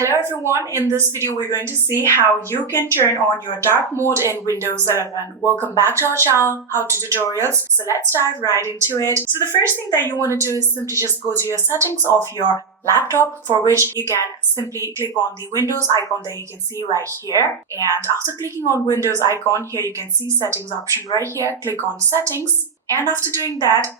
Hello everyone, in this video we're going to see how you can turn on your dark mode in Windows 11. Welcome back to our channel, How To Tutorials. So let's dive right into it. So the first thing that you want to do is simply just go to your settings of your laptop, for which you can simply click on the Windows icon that you can see right here. And after clicking on Windows icon, here you can see settings option right here. Click on settings. And after doing that,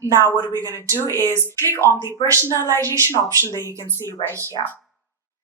now what we're going to do is click on the personalization option that you can see right here.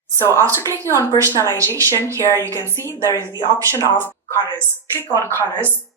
So after clicking on personalization, here you can see there is the option of colors. Click on colors.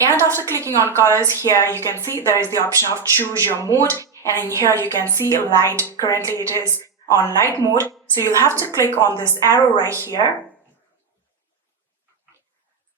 And after clicking on colors, here you can see there is the option of choose your mode. And in here you can see light. Currently it is on light mode. So you'll have to click on this arrow right here.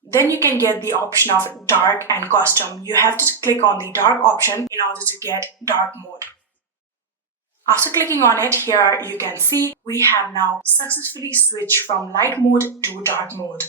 Then you can get the option of dark and custom. You have to click on the dark option in order to get dark mode. After clicking on it, here you can see we have now successfully switched from light mode to dark mode.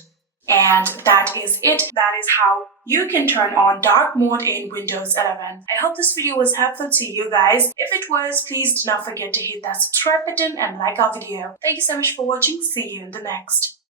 And that is it. That is how you can turn on dark mode in Windows 11. I hope this video was helpful to you guys. If it was, please do not forget to hit that subscribe button and like our video. Thank you so much for watching. See you in the next.